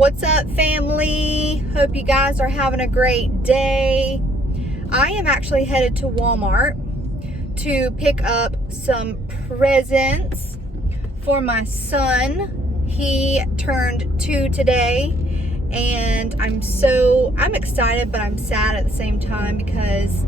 What's up, family? Hope you guys are having a great day. I am actually headed to Walmart to pick up some presents for my son. He turned 2 today, and I'm excited, but I'm sad at the same time because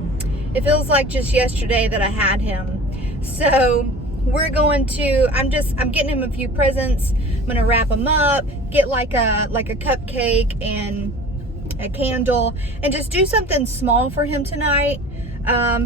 it feels like just yesterday that I had him. So we're going to, I'm getting him a few presents. I'm going to wrap them up, get like a cupcake and a candle, and just do something small for him tonight,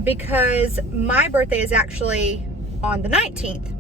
because my birthday is actually on the 19th.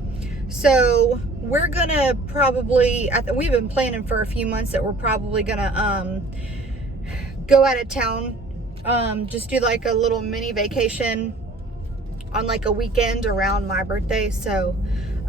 So we're going to probably, we've been planning for a few months that we're probably going to go out of town, just do like a little mini vacation on like a weekend around my birthday. So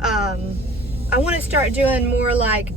I want to start doing more like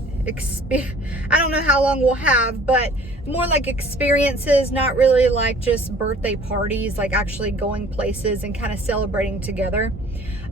I don't know how long we'll have, but more like experiences, not really like just birthday parties, like actually going places and kind of celebrating together.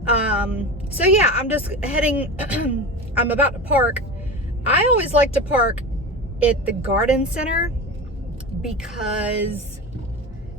So yeah, I'm just heading I'm about to park. I always like to park at the garden center because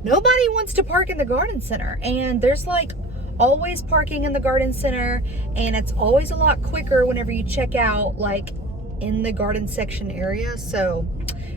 nobody wants to park in the garden center, and there's like always parking in the garden center, and it's always a lot quicker whenever you check out like in the garden section area. So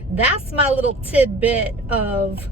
that's my little tidbit of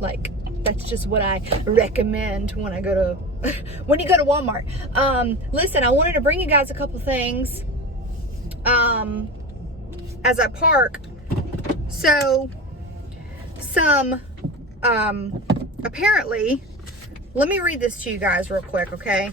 like that's just what I recommend when I go to when you go to Walmart. Listen, I wanted to bring you guys a couple things as I park. So apparently, let me read this to you guys real quick, okay?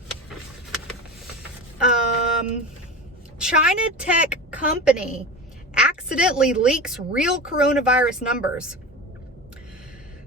China tech company accidentally leaks real coronavirus numbers.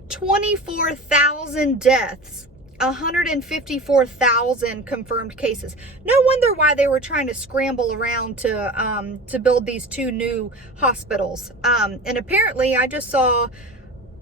24,000 deaths, 154,000 confirmed cases. No wonder why they were trying to scramble around to build these 2 new hospitals. And apparently, I just saw,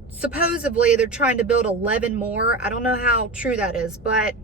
supposedly they're trying to build 11 more. I don't know how true that is, but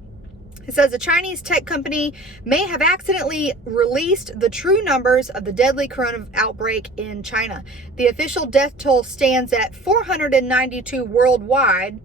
it says a Chinese tech company may have accidentally released the true numbers of the deadly corona outbreak in China. The official death toll stands at 492 worldwide,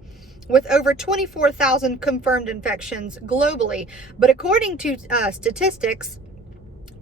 with over 24,000 confirmed infections globally. But according to statistics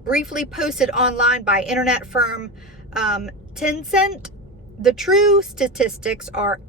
briefly posted online by internet firm Tencent, the true statistics are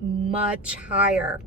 much higher.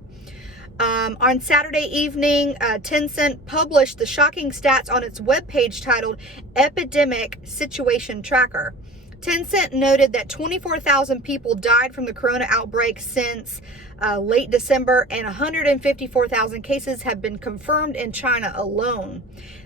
On Saturday evening, Tencent published the shocking stats on its webpage titled Epidemic Situation Tracker. Tencent noted that 24,000 people died from the corona outbreak since late December, and 154,000 cases have been confirmed in China alone.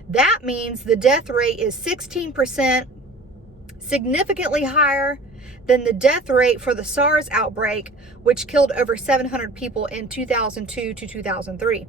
That means the death rate is 16%, significantly higher than the death rate for the SARS outbreak, which killed over 700 people in 2002 to 2003.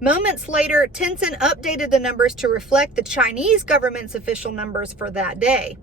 Moments later, Tencent updated the numbers to reflect the Chinese government's official numbers for that day.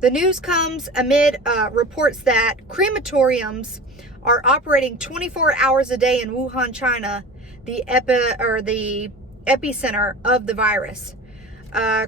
The news comes amid reports that crematoriums are operating 24 hours a day in Wuhan, China, the epicenter of the virus.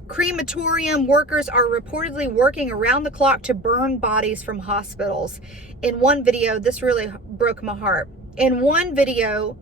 Crematorium workers are reportedly working around the clock to burn bodies from hospitals. In one video, this really broke my heart. In one video,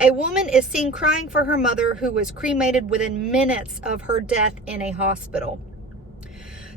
a woman is seen crying for her mother, who was cremated within minutes of her death in a hospital.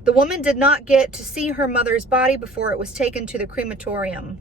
The woman did not get to see her mother's body before it was taken to the crematorium.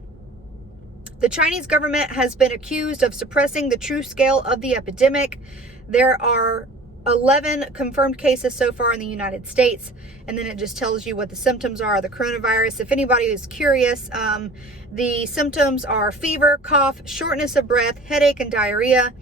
The Chinese government has been accused of suppressing the true scale of the epidemic. There are 11 confirmed cases so far in the United States, and then it just tells you what the symptoms are of the coronavirus. If anybody is curious, the symptoms are fever, cough, shortness of breath, headache, and diarrhea.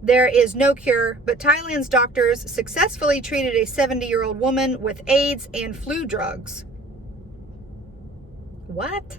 There is no cure, but Thailand's doctors successfully treated a 70-year-old woman with AIDS and flu drugs. What?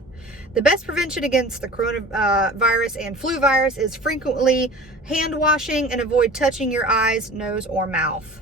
The best prevention against the coronavirus and flu virus is frequently hand washing and avoid touching your eyes, nose, or mouth.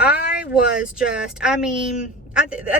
I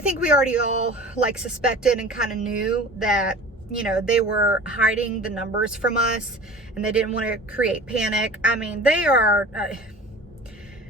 think we already all like suspected and kind of knew that, they were hiding the numbers from us and they didn't want to create panic. I mean, they are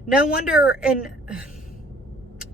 No wonder, and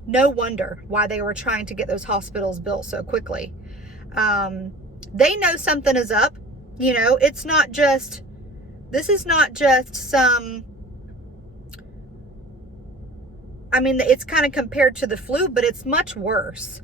no wonder why they were trying to get those hospitals built so quickly. They know something is up. You know, this is not just some, I mean, it's kind of compared to the flu, but it's much worse.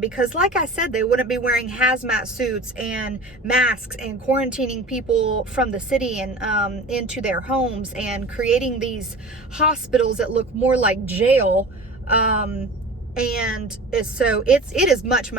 Because like I said, they wouldn't be wearing hazmat suits and masks and quarantining people from the city and into their homes and creating these hospitals that look more like jail. And so it is much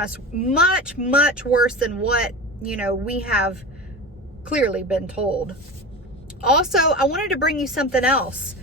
worse than what, you know, we have clearly been told. Also, I wanted to bring you something else.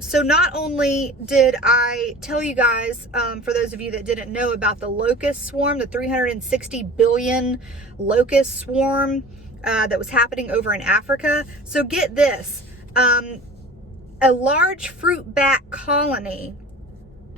So not only did I tell you guys, for those of you that didn't know about the locust swarm, the 360 billion locust swarm that was happening over in Africa. So get this, a large fruit bat colony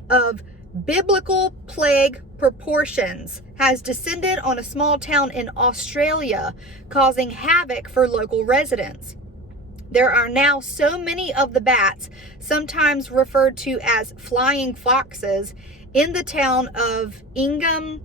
of biblical plague proportions has descended on a small town in Australia, causing havoc for local residents. There are now so many of the bats, sometimes referred to as flying foxes, in the town of Ingham,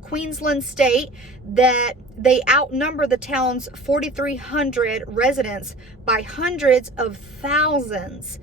Queensland state, that they outnumber the town's 4,300 residents by hundreds of thousands.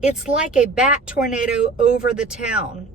It's like a bat tornado over the town.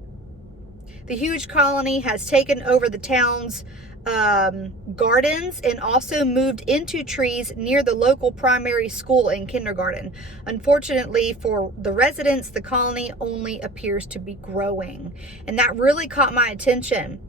The huge colony has taken over the town's gardens and also moved into trees near the local primary school and kindergarten. Unfortunately for the residents, the colony only appears to be growing. And that really caught my attention.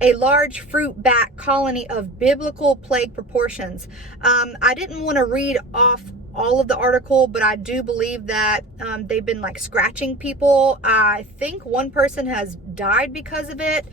A large fruit bat colony of biblical plague proportions. I didn't want to read off all of the article, but I do believe that they've been like scratching people. I think one person has died because of it,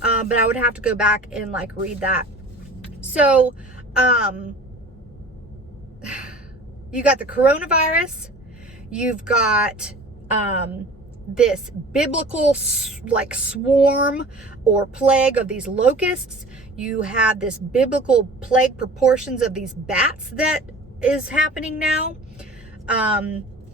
but I would have to go back and like read that. So you got the coronavirus, you've got this biblical like swarm or plague of these locusts, you have this biblical plague proportions of these bats that is happening now.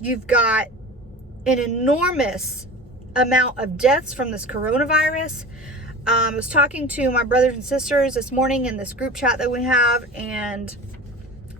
You've got an enormous amount of deaths from this coronavirus. I was talking to my brothers and sisters this morning in this group chat that we have, and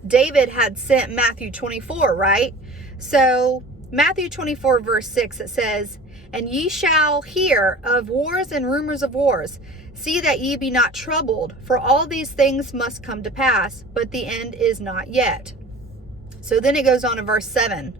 David had sent Matthew 24, right? So Matthew 24 verse 6, it says, "And ye shall hear of wars and rumors of wars. See that ye be not troubled, for all these things must come to pass, but the end is not yet." So then it goes on to verse 7.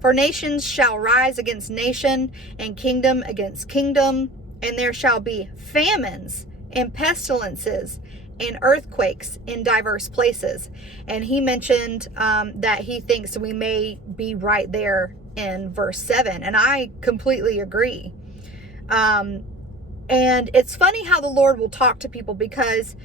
"For nations shall rise against nation, and kingdom against kingdom, and there shall be famines and pestilences and earthquakes in diverse places." And he mentioned that he thinks we may be right there in verse 7. And I completely agree. And it's funny how the Lord will talk to people, because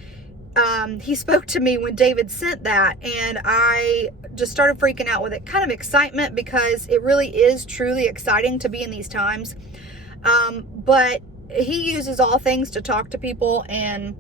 he spoke to me when David sent that, and I just started freaking out with it. Kind of excitement, because it really is truly exciting to be in these times. But he uses all things to talk to people. And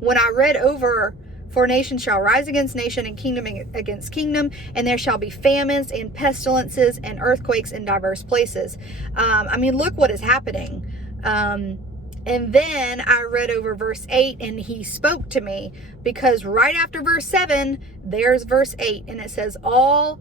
when I read over, "For nation shall rise against nation, and kingdom against kingdom, and there shall be famines and pestilences and earthquakes in diverse places." I mean, look what is happening. And then I read over verse 8, and he spoke to me, because right after verse 7, there's verse 8, and it says, "All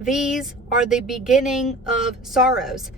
these are the beginning of sorrows."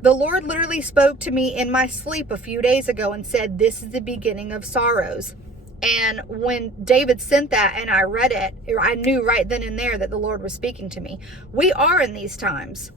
The Lord literally spoke to me in my sleep a few days ago and said, "This is the beginning of sorrows." And when David sent that and I read it, I knew right then and there that the Lord was speaking to me. We are in these times.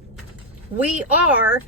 We are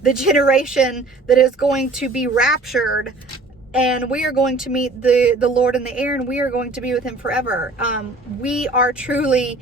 the generation that is going to be raptured, and we are going to meet the Lord in the air, and we are going to be with him forever. We are truly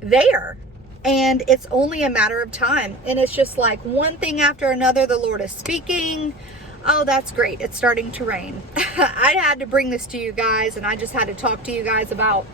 there, and it's only a matter of time. And it's just like one thing after another, the Lord is speaking. Oh, that's great. It's starting to rain. I had to bring this to you guys, and I just had to talk to you guys about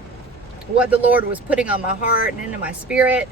what the Lord was putting on my heart and into my spirit.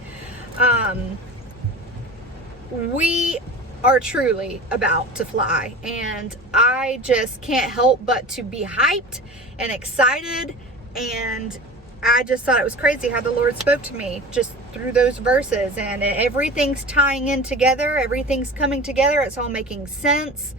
We are truly about to fly, and I just can't help but to be hyped and excited. And I just thought it was crazy how the Lord spoke to me just through those verses, and everything's tying in together. Everything's coming together. It's all making sense.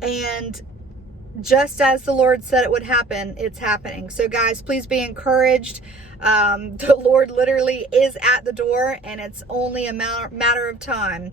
And just as the Lord said it would happen, it's happening. So guys, please be encouraged. The Lord literally is at the door, and it's only a matter of time.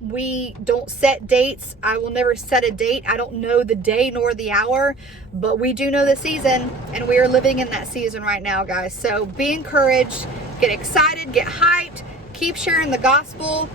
We don't set dates. I will never set a date. I don't know the day nor the hour, but we do know the season, and we are living in that season right now, guys. So be encouraged, get excited, get hyped, keep sharing the gospel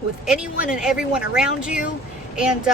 with anyone and everyone around you. And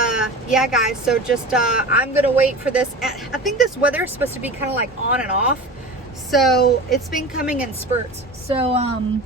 yeah, guys, so just I'm gonna wait for this. I think this weather is supposed to be kind of like on and off, so it's been coming in spurts. So I'm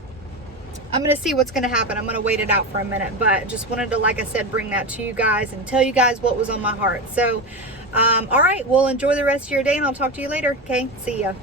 gonna see what's gonna happen. I'm gonna wait it out for a minute, but just wanted to, like I said, bring that to you guys and tell you guys what was on my heart. So all right, well, enjoy the rest of your day, and I'll talk to you later. Okay, see ya.